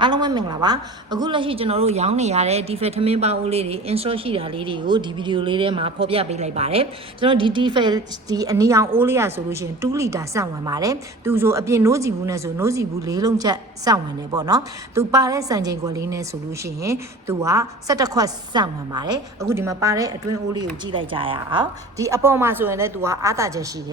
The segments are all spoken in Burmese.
အားလုံးပဲမင်္ဂလာပါအခုလက်ရှိကျွန်တော်တို့ရောင်းနေရတဲ့ defect ထမင်းပေါင်းအိုးလေးတွေ install ရှိတာလေးတွေကိုဒီဗီဒီယိုလေးထဲမှာဖော်ပြပေးလိုက်ပါတယ်ကျွန်တော်ဒီ defect ဒီအနီအောင်အိုးလေးရဆိုလို့ရှိရင်2လီတာစက်ဝင်ပါတယ်သူဆိုအပြင်နိုးစီဘူးနဲ့ဆိုနိုးစီဘူး၄လုံးချက်စက်ဝင်တယ်ပေါ့နော်သူပါတဲ့စံချိန်ခွက်လေးနဲ့ဆိုလို့ရှိရင်သူက17ခွက်စက်ဝင်ပါတယ်အခုဒီမှာပါတဲ့အတွင်းအိုးလေးကိုကြည့်လိုက်ကြရအောင်ဒီအပေါ်မှာဆိုရင်လည်းသူကအားသာချက်ရှိတ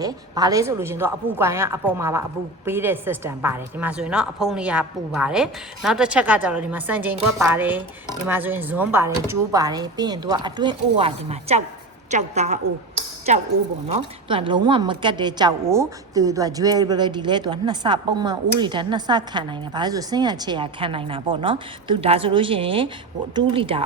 ယ်ဘာလဲဆိုလို့ရှိရင်တော့အပူကွိုင်ကအပေါ်မှာပါအပူပေးတဲ့ system ပါတယ်ဒီမှာဆိုရင်တော့အဖုံးလေးကပူပါတယ်နောက်တစ်ချက်ကကြတော့ဒီမှာစံချိန်ခွက်ပါတယ်ဒီမှာဆိုရင်ဇွန်းပါတယ်ကျိုးပါတယ်ပြီးရင်သူကအတွင်းအိုးကဒီမှာကြောက်သားအိုးကြောက်အိုးပေါ့နော်သူကလုံးဝမကတ်တဲ့ကြောက်အိုးသူက durability လဲသူကနှစ်ဆပုံမှန်အိုးတွေဒါနှစ်ဆခံနိုင်တယ်ဘာလို့ဆိုဆင်းရချက်ရခံနိုင်တာပေါ့နော်သူဒါဆိုလို့ရှိရင်ဟို2လီတာ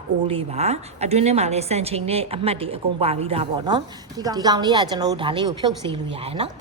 အိုးလေးပါအတွင်းထဲမှာလဲစံချိန်နဲ့အမှတ်တွေအကုန်ပါပြီးသားပေါ့နော်ဒီကောင်လေးကကျွန်တော်တို့ဒါလေးကိုဖြုတ်စေလို့ရတယ်နော်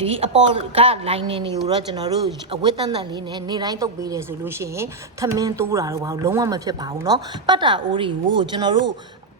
ဒီအပေါ်က line တွေကိုတော့ကျွန်တော်တို့အဝတ်တန်တန်လေးနဲ့နေတိုင်းတုပ်ပေးတယ်ဆိုလို့ရှိရင်ထမင်းတိုးတာတော့ဘာလို့လုံးဝမဖြစ်ပါဘူးเนาะပတ်တာအိုးတွေကိုကျွန်တော်တို့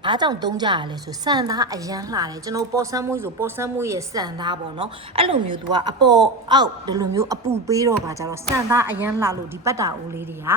အားကြောင့်သုံးကြရလဲဆိုစံသားအရန်လှတယ်ကျွန်တော်ပေါ်ဆန်းမွေးဆိုပေါ်ဆန်းမွေးရဲ့စံသားပေါ့နော်အဲ့လိုမျိုးသူကအပေါ်အောက်ဒီလိုမျိုးအပူပေးတော့ပါကြတော့စံသားအရန်လှလို့ဒီပတ်တာအိုးလေးတွေက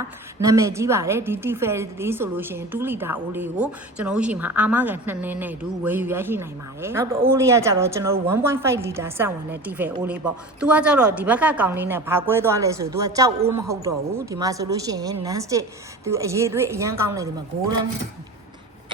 နာမည်ကြီးပါတယ်ဒီ defect လေးဆိုလို့ရှိရင်2လီတာအိုးလေးကိုကျွန်တော်တို့ရှိမှာအာမခံ2နှစ်နဲ့တူဝယ်ယူရရှိနိုင်ပါတယ်နောက်တော့အိုးလေးကကြတော့ကျွန်တော်တို့ 1.5 လီတာစက်ဝင်တဲ့ defect အိုးလေးပေါ့သူကကြတော့ဒီဘက်ကကောင်လေးနဲ့ဘာကွဲသွားလဲဆိုသူကကြောက်အိုးမဟုတ်တော့ဘူးဒီမှာဆိုလို့ရှိရင် non stick သူအရေးသွေးအရန်ကောင်းတယ်ဒီမှာ golden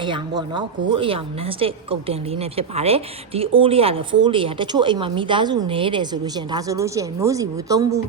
အယောင်ပေါ့နော်ဂိုးအယောင် non stick ကုတ်တင်လေးနဲ့ဖြစ်ပါတယ်ဒီအိုးလေးကလည်း4လေးကတချို့အိမ်မှာမိသားစုနဲတယ်ဆိုလို့ရှိရင်ဒါဆိုလို့ရှိရင်နိုးစီဘူး3ဘူး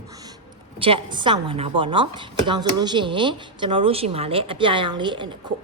ချက်စောင့်ဝင်တာပေါ့နော်ဒီကောင်ဆိုလို့ရှိရင်ကျွန်တော်တို့ရှိမှလည်းအပြာရောင်လေး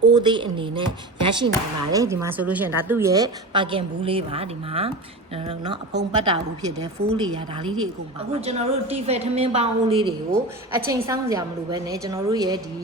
အိုးသေးအနေနဲ့ရရှိနိုင်ပါတယ်ဒီမှာဆိုလို့ရှိရင်ဒါသူ့ရဲ့ပါကင်ဘူးလေးပါဒီမှာเนาะအဖုံပတ်တာဘူးဖြစ်တယ်4လေးရဒါလေးတွေအကုန်ပါအခုကျွန်တော်တို့ defect ထမင်းပေါင်းအိုးလေးတွေကိုအချိန်စောင့်စရာမလိုပဲねကျွန်တော်တို့ရဲ့ဒီ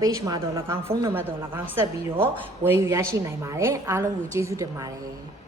page မှာတော့၎င်းဖုန်းနံပါတ်တော့၎င်းဆက်ပြီးတော့ဝယ်ယူရရှိနိုင်ပါတယ်အားလုံးကိုကျေးဇူးတင်ပါတယ်